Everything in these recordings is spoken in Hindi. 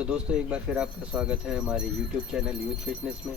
तो दोस्तों एक बार फिर आपका स्वागत है हमारे YouTube चैनल यूथ फिटनेस में।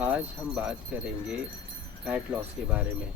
आज हम बात करेंगे फ़ैट लॉस के बारे में।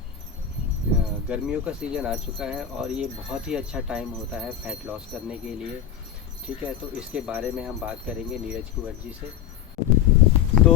गर्मियों का सीज़न आ चुका है और ये बहुत ही अच्छा टाइम होता है फ़ैट लॉस करने के लिए। ठीक है, तो इसके बारे में हम बात करेंगे नीरज कुंवर जी से। तो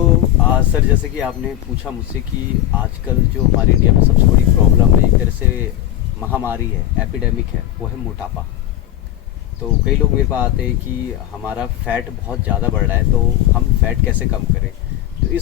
सर, जैसे कि आपने पूछा मुझसे कि आजकल जो हमारे इंडिया में सबसे बड़ी प्रॉब्लम है, एक तरह से महामारी है, एपिडेमिक है, वो है मोटापा। तो कई लोग मेरे पास आते हैं कि हमारा फ़ैट बहुत ज़्यादा बढ़ रहा है, तो हम फ़ैट कैसे कम करें। तो ये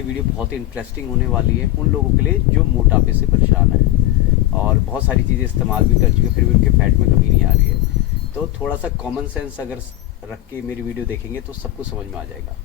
वीडियो बहुत ही इंटरेस्टिंग होने वाली है उन लोगों के लिए जो मोटापे से परेशान है और बहुत सारी चीज़ें इस्तेमाल भी कर चुके, फिर भी उनके फ़ैट में कमी नहीं आ रही है। तो थोड़ा सा कॉमन सेंस अगर रख के मेरी वीडियो देखेंगे तो सबको समझ में आ जाएगा।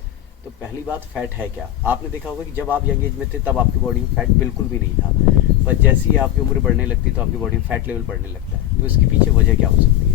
तो पहली बात, फ़ैट है क्या। आपने देखा होगा कि जब आप यंग एज में थे तब आपकी बॉडी में फ़ैट बिल्कुल भी नहीं था, पर जैसे ही आपकी उम्र बढ़ने लगती है तो आपकी बॉडी में फ़ैट लेवल बढ़ने लगता है। तो इसके पीछे वजह क्या हो सकती है?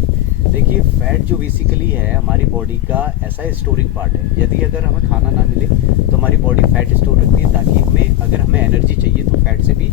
देखिए, फ़ैट जो बेसिकली है हमारी बॉडी का ऐसा स्टोरिंग पार्ट है। यदि अगर हमें खाना ना मिले तो हमारी बॉडी फ़ैट स्टोर रखती है ताकि अगर हमें एनर्जी चाहिए तो फ़ैट से भी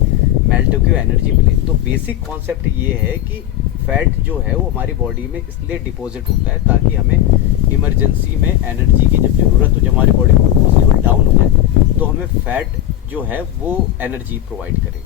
मेल्ट होकर एनर्जी मिले। तो बेसिक कॉन्सेप्ट ये है कि फ़ैट जो है वो हमारी बॉडी में इसलिए डिपॉजिट होता है ताकि हमें इमरजेंसी में एनर्जी की जब ज़रूरत हो, जब हमारी बॉडी में ग्लूकोज लेवल डाउन हो जाए तो हमें फ़ैट जो है वो एनर्जी प्रोवाइड करे।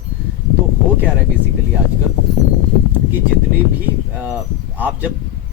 तो हो क्या रहा है बेसिकली आजकल कि जितने भी आप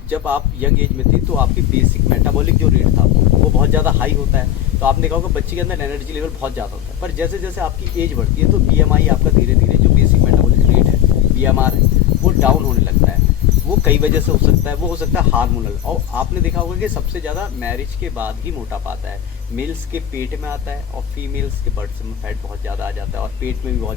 जब आप यंग एज में थे तो आपकी बेसिक मेटाबॉलिक जो रेट था वो बहुत ज़्यादा हाई होता है। तो आपने देखा होगा बच्चे के अंदर एनर्जी लेवल बहुत ज़्यादा होता है, पर जैसे जैसे आपकी एज बढ़ती है तो BMI आपका धीरे धीरे जो बेसिक मेटाबॉलिक रेट है, BMR है, वो डाउन होने लगता है। वो कई वजह से हो सकता है, वो हो सकता है हार्मोनल। और आपने देखा होगा कि सबसे ज़्यादा मैरिज के बाद ही मोटापा आता है। मेल्स के पेट में आता है और फीमेल्स के बर्ड्स में फैट बहुत ज़्यादा आ जाता है और पेट में भी बहुत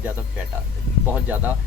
ज़्यादा फैट आता है, बहुत ज़्यादा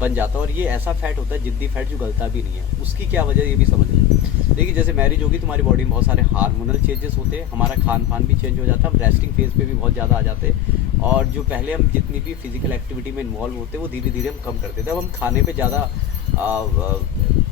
बन जाता है। और ये ऐसा फैट होता है जिद्दी फैट जो गलता भी नहीं है। उसकी क्या वजह, ये भी समझ लें। देखिए, जैसे मैरिज होगी तो हमारी बॉडी में बहुत सारे हार्मोनल चेंजेस होते हैं, हमारा खान पान भी चेंज हो जाता है, हम रेस्टिंग फेज पे भी बहुत ज़्यादा आ जाते हैं और जो पहले हम जितनी भी फिजिकल एक्टिविटी में इन्वॉल्व होते हैं वो धीरे धीरे हम कम कर देते हैं। अब हम खाने पे ज़्यादा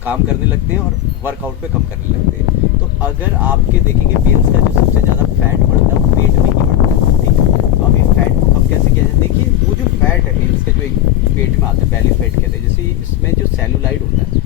काम करने लगते हैं और वर्कआउट पे कम करने लगते हैं। तो अगर आपके देखेंगे मेल्स का जो सबसे ज़्यादा फैट बढ़ता है वो पेट में ही बढ़ता है। ठीक है, तो अभी फैट को कम कैसे किया जाए। देखिए, वो जो फैट है मेल्स का जो एक पेट में आता है, पहले फैट कहते हैं, जैसे इसमें जो सेलुलाइड होता है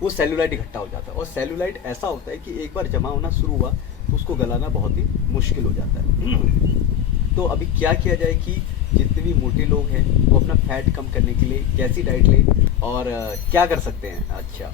वो सेलुलाइड इकट्ठा हो जाता है। और सेलुलाइड ऐसा होता है कि एक बार जमा होना शुरू हुआ तो उसको गलाना बहुत ही मुश्किल हो जाता है। तो अभी क्या किया जाए कि जितने भी मोटे लोग हैं वो अपना फैट कम करने के लिए कैसी डाइट लें और क्या कर सकते हैं। अच्छा,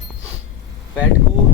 फैट को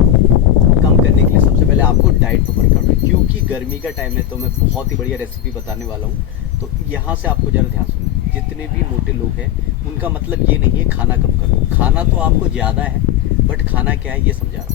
कम करने के लिए सबसे पहले आपको डाइट पर वर्क करना है, क्योंकि गर्मी का टाइम है। तो मैं बहुत ही बढ़िया रेसिपी बताने वाला हूँ, तो यहाँ से आपको ज़रा ध्यान सुनना। जितने भी मोटे लोग हैं उनका मतलब ये नहीं है खाना कम करो, खाना तो आपको ज़्यादा है, बट खाना क्या है ये समझा रहा हूँ।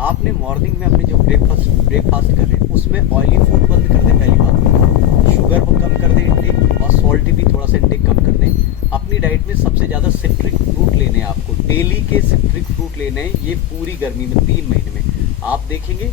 आपने मॉर्निंग में अपने जो ब्रेकफास्ट कर रहे हैं उसमें ऑयली फूड बंद कर दें। पहली बात, शुगर को कम कर दें इंटेक, और सॉल्ट भी थोड़ा सा इंटेक कम कर दें। अपनी डाइट में सबसे ज़्यादा सिट्रिक फ्रूट लेने हैं आपको, डेली के सिट्रिक फ्रूट लेने हैं। ये पूरी गर्मी में 3 महीने में आप देखेंगे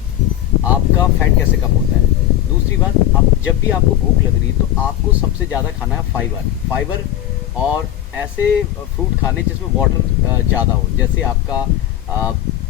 आपका फैट कैसे कम होता है। दूसरी बात, आप जब भी आपको भूख लग रही है तो आपको सबसे ज़्यादा खाना है फाइबर और ऐसे फ्रूट खाने जिसमें वाटर ज़्यादा हो। जैसे आपका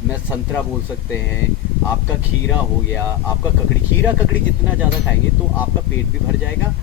मैं संतरा बोल सकते हैं, आपका खीरा हो गया, आपका खीरा ककड़ी जितना ज़्यादा खाएंगे तो आपका पेट भी भर जाएगा।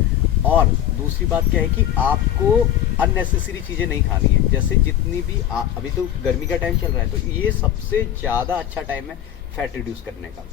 और दूसरी बात क्या है कि आपको अननेसेसरी चीज़ें नहीं खानी है। जैसे जितनी भी अभी तो गर्मी का टाइम चल रहा है तो ये सबसे ज़्यादा अच्छा टाइम है फैट रिड्यूस करने का।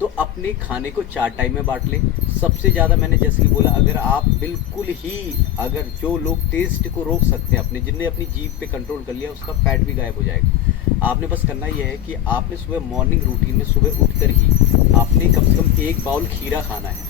तो अपने खाने को 4 टाइम में बांट लें। सबसे ज़्यादा मैंने जैसे कि बोला, अगर आप बिल्कुल ही, अगर जो लोग टेस्ट को रोक सकते हैं, अपने जिनने अपनी जीभ पे कंट्रोल कर लिया, उसका फैट भी गायब हो जाएगा। आपने बस करना ये है कि आपने सुबह मॉर्निंग रूटीन में सुबह उठकर ही आपने कम से कम 1 बाउल खीरा खाना है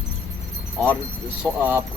और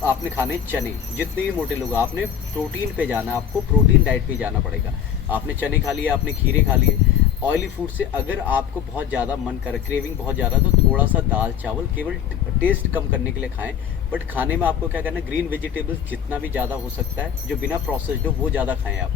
आपने खाने चने। जितने भी मोटे लोग, आपने प्रोटीन पे जाना, आपको प्रोटीन डाइट पे जाना पड़ेगा। आपने चने खा लिए, आपने खीरे खा लिए। ऑयली फूड से अगर आपको बहुत ज़्यादा मन कर, क्रेविंग बहुत ज़्यादा, तो थोड़ा सा दाल चावल केवल टेस्ट कम करने के लिए खाएं। बट खाने में आपको क्या करना है, ग्रीन वेजिटेबल्स जितना भी ज़्यादा हो सकता है जो बिना प्रोसेस्ड हो वो ज़्यादा खाएं। आप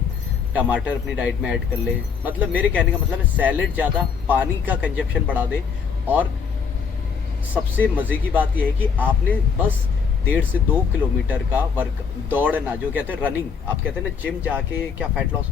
टमाटर अपनी डाइट में ऐड कर लें। मतलब मेरे कहने का मतलब है सैलेड ज़्यादा, पानी का कंजप्शन बढ़ा दें। और सबसे मज़े की बात यह है कि आपने बस 1.5 से 2 किलोमीटर का दौड़ना, जो कहते हैं रनिंग। आप कहते हैं ना जिम जाके क्या फैट लॉस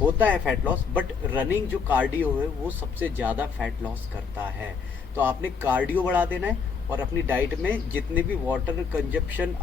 होता है फैट लॉस, बट रनिंग जो कार्डियो है वो सबसे ज़्यादा फैट लॉस करता है। तो आपने कार्डियो बढ़ा देना है और अपनी डाइट में जितने भी वाटर कंजप्शन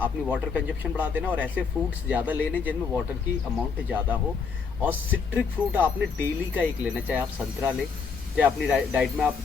बढ़ा देना और ऐसे फ्रूट्स ज़्यादा लेने जिनमें वाटर की अमाउंट ज़्यादा हो। और सिट्रिक फ्रूट आपने डेली का एक लेना, चाहे आप संतरा ले, चाहे अपनी डाइट में आप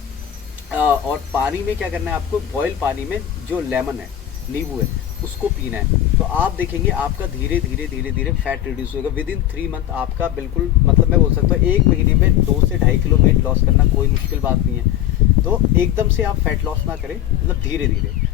और पानी में क्या करना है आपको, बॉयल पानी में जो लेमन है, नींबू है, उसको पीना है। तो आप देखेंगे आपका धीरे धीरे धीरे धीरे फैट रिड्यूस होगा। विद इन 3 मंथ आपका बिल्कुल, मतलब मैं बोल सकता हूँ 1 महीने में 2 से 2.5 किलो वेट लॉस करना कोई मुश्किल बात नहीं है। तो एकदम से आप फैट लॉस ना करें, मतलब धीरे धीरे।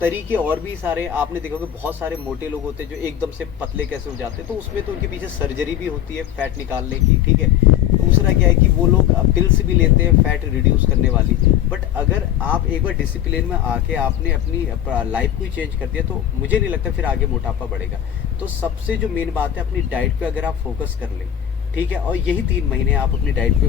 तरीके और भी सारे आपने देखा होगा, बहुत सारे मोटे लोग होते हैं जो एकदम से पतले कैसे हो जाते हैं, तो उसमें तो उनके पीछे सर्जरी भी होती है फैट निकालने की, ठीक है। दूसरा क्या है कि वो लोग पिल्स भी लेते हैं फैट रिड्यूस करने वाली। बट अगर आप एक बार डिसिप्लिन में आके आपने अपनी लाइफ को ही चेंज कर दिया, तो मुझे नहीं लगता फिर आगे मोटापा बढ़ेगा। तो सबसे जो मेन बात है, अपनी डाइट पे अगर आप फोकस कर लें, ठीक है, और यही 3 महीने आप अपनी डाइट पे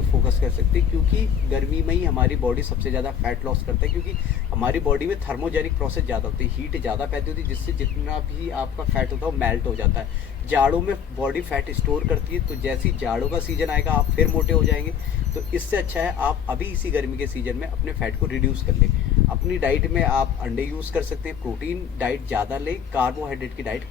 फोकस कर सकते हैं, क्योंकि गर्मी में ही हमारी बॉडी सबसे ज़्यादा फैट लॉस करता है, क्योंकि हमारी बॉडी में थर्मोजेनिक प्रोसेस ज़्यादा होती है, हीट ज़्यादा पैदा होती है, जिससे जितना भी आपका फैट होता है वो मेल्ट हो जाता है। जाड़ों में बॉडी फैट स्टोर करती है, तो जैसे ही जाड़ों का सीजन आएगा आप फिर मोटे हो जाएंगे। तो इससे अच्छा है आप अभी इसी गर्मी के सीजन में अपने फैट को रिड्यूस कर लें। अपनी डाइट में आप अंडे यूज़ कर सकते हैं, प्रोटीन डाइट ज़्यादा लें, कार्बोहाइड्रेट की डाइट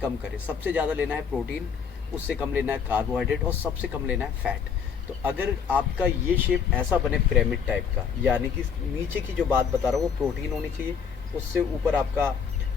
कम करें। सबसे ज़्यादा लेना है प्रोटीन, उससे कम लेना है कार्बोहाइड्रेट, और सबसे कम लेना है फैट। तो अगर आपका ये शेप ऐसा बने पिरामिड टाइप का, यानी कि नीचे की जो बात बता रहा हूँ वो प्रोटीन होनी चाहिए, उससे ऊपर आपका,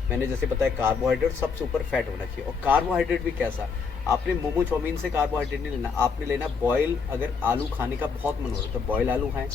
मैंने जैसे बताया, कार्बोहाइड्रेट, सबसे ऊपर फैट होना चाहिए। और कार्बोहाइड्रेट भी कैसा, आपने मोमो चाउमीन से कार्बोहाइड्रेट नहीं लेना, आपने लेना बॉयल। अगर आलू खाने का बहुत मन हो रहा है तो बॉयल आलू खाएं,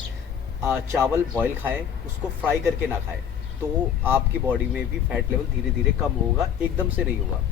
चावल बॉयल खाएं, उसको फ्राई करके ना खाएं, तो आपकी बॉडी में भी फैट लेवल धीरे धीरे कम होगा, एकदम से नहीं होगा।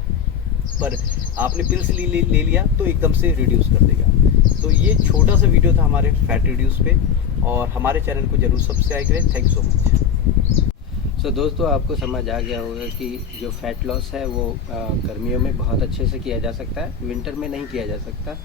पर आपने पिल्स ले लिया तो एकदम से रिड्यूस कर देगा। तो ये छोटा सा वीडियो था हमारे फैट रिड्यूस पे, और हमारे चैनल को जरूर सब्सक्राइब करें। Thank you so much. So दोस्तों, आपको समझ आ गया होगा कि जो फैट लॉस है वो गर्मियों में बहुत अच्छे से किया जा सकता है, विंटर में नहीं किया जा सकता।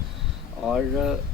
और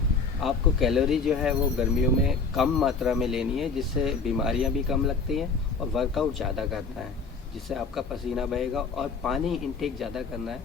आपको कैलोरी जो है वो गर्मियों में कम मात्रा में लेनी है, जिससे बीमारियां भी कम लगती हैं, और वर्कआउट ज़्यादा करना है जिससे आपका पसीना बहेगा, और पानी इंटेक ज़्यादा करना है,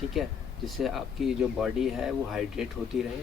ठीक है, जिससे आपकी जो बॉडी है वो हाइड्रेट होती रहे,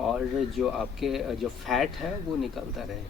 और जो आपके जो फैट है वो निकलता रहे,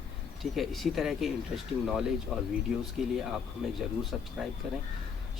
ठीक है। इसी तरह के इंटरेस्टिंग नॉलेज और वीडियोस के लिए आप हमें ज़रूर सब्सक्राइब करें,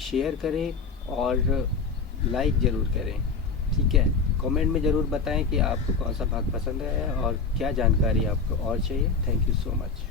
शेयर करें और लाइक ज़रूर करें, ठीक है। कमेंट में ज़रूर बताएं कि आपको कौन सा भाग पसंद आया और क्या जानकारी आपको और चाहिए। Thank you so much.